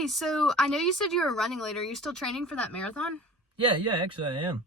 Hey, so I know you said you were running later. Are you still training for that marathon? Yeah, actually I am.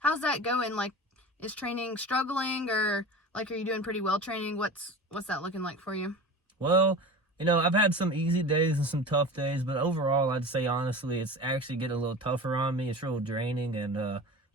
How's that going? Like, is training struggling, or like, are you doing pretty well training? What's that looking like for you? Well, I've had some easy days and some tough days, but overall, I'd say honestly, it's actually getting a little tougher on me. It's real draining, and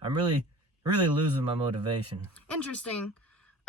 I'm really losing my motivation. Interesting.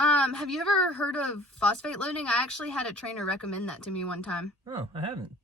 Have you ever heard of phosphate loading? I actually had a trainer recommend that to me one time. Oh, I haven't.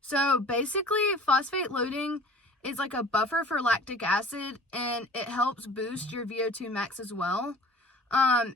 So basically, phosphate loading is like a buffer for lactic acid, and it helps boost your VO2 max as well.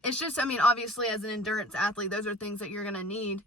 It's just, I mean, obviously as an endurance athlete, those are things that you're going to need.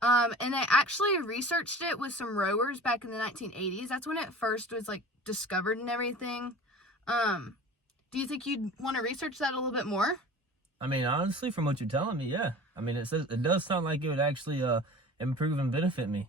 And they actually researched it with some rowers back in the 1980s. That's when it first was like discovered and everything. Do you think you'd want to research that a little bit more? I mean, honestly, from what you're telling me, yeah. I mean, it does sound like it would actually improve and benefit me.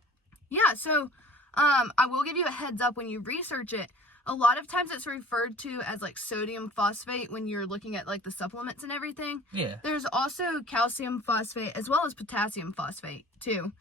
Yeah, so I will give you a heads up when you research it. A lot of times it's referred to as like sodium phosphate when you're looking at like the supplements and everything. Yeah. There's also calcium phosphate as well as potassium phosphate too.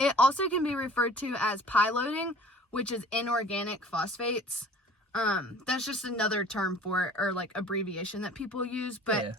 It also can be referred to as pie loading, which is inorganic phosphates. That's just another term for it, or like abbreviation that people use. But yeah.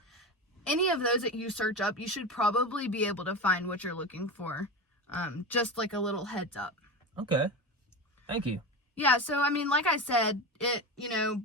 Any of those that you search up, you should probably be able to find what you're looking for. Just like a little heads up. Okay. Thank you. Yeah, so I mean, like I said, it,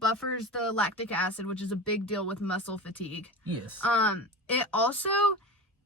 buffers the lactic acid, which is a big deal with muscle fatigue. Yes. It also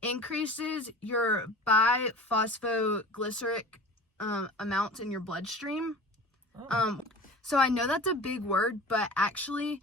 increases your biphosphoglyceric amounts in your bloodstream. Oh. So I know that's a big word, but actually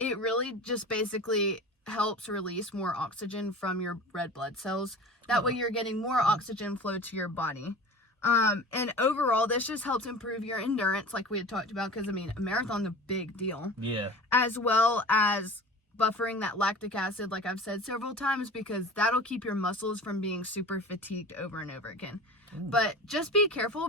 it really just basically helps release more oxygen from your red blood cells. That way you're getting more oxygen flow to your body. And overall, this just helps improve your endurance, like we had talked about, because, I mean, a marathon's a big deal. Yeah. As well as buffering that lactic acid, like I've said several times, because that'll keep your muscles from being super fatigued over and over again. Ooh. But just be careful,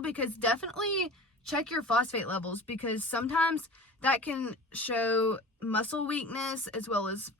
because definitely check your phosphate levels, because sometimes that can show muscle weakness as well as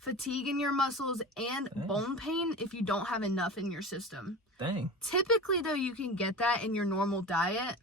fatigue in your muscles and bone pain if you don't have enough in your system. Dang. Typically, though, you can get that in your normal diet,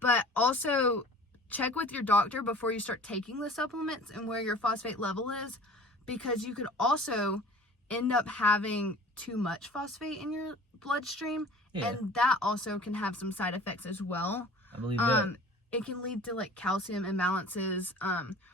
but also check with your doctor before you start taking the supplements and where your phosphate level is, because you could also end up having too much phosphate in your bloodstream, and that also can have some side effects as well. I believe that. It can lead to like calcium imbalances,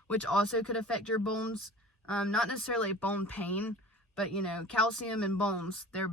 which also could affect your bones. Not necessarily bone pain, but calcium and bones, they're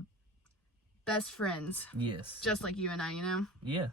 best friends. Yes. Just like you and I, Yeah.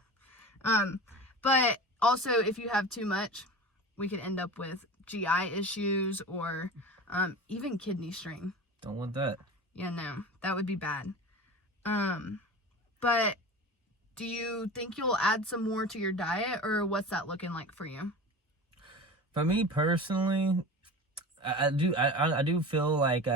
But also if you have too much, we could end up with GI issues or even kidney strain. Don't want that. Yeah, no, that would be bad. But do you think you'll add some more to your diet, or what's that looking like for you? For me personally, I do feel like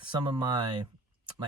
some of my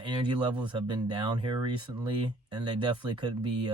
energy levels have been down here recently, and they definitely could be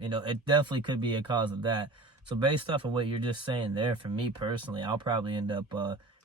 it definitely could be a cause of that. So based off of what you're just saying there, for me personally, I'll probably end up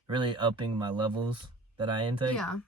really upping my levels that I intake. Yeah.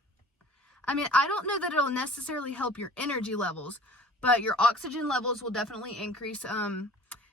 I mean, I don't know that it'll necessarily help your energy levels, but your oxygen levels will definitely increase.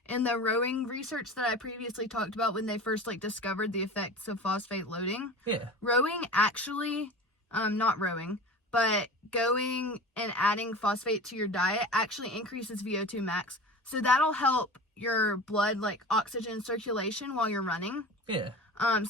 In the rowing research that I previously talked about when they first discovered the effects of phosphate loading. Yeah. Rowing actually, not rowing, but going and adding phosphate to your diet actually increases VO2 max. So that'll help your blood, oxygen circulation while you're running. Yeah.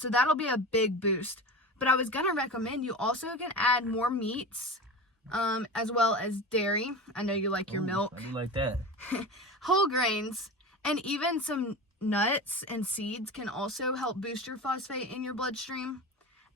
So that'll be a big boost. But I was going to recommend you also can add more meats, as well as dairy. I know you like your milk. I do like that. Whole grains. And even some nuts and seeds can also help boost your phosphate in your bloodstream.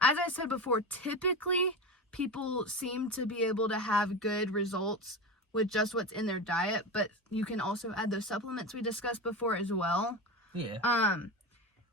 As I said before, typically people seem to be able to have good results with just what's in their diet, but you can also add those supplements we discussed before as well. Yeah.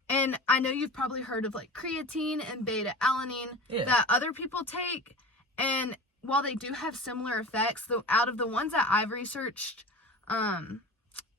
And I know you've probably heard of creatine and beta-alanine that other people take. And while they do have similar effects, though, out of the ones that I've researched,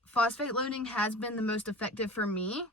phosphate loading has been the most effective for me.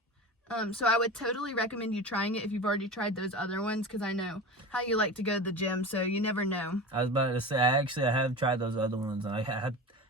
So I would totally recommend you trying it if you've already tried those other ones, because I know how you like to go to the gym, so you never know. I was about to say, I have tried those other ones, and I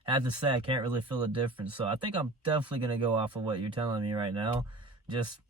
I have to say I can't really feel a difference. So I think I'm definitely gonna go off of what you're telling me right now. Just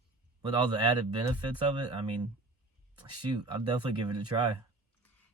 with all the added benefits of it, I mean, shoot, I'll definitely give it a try.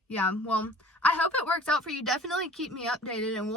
Yeah, well, I hope it works out for you. Definitely keep me updated, and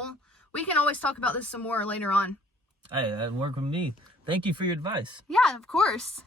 we can always talk about this some more later on. Hey, that worked with me. Thank you for your advice. Yeah, of course.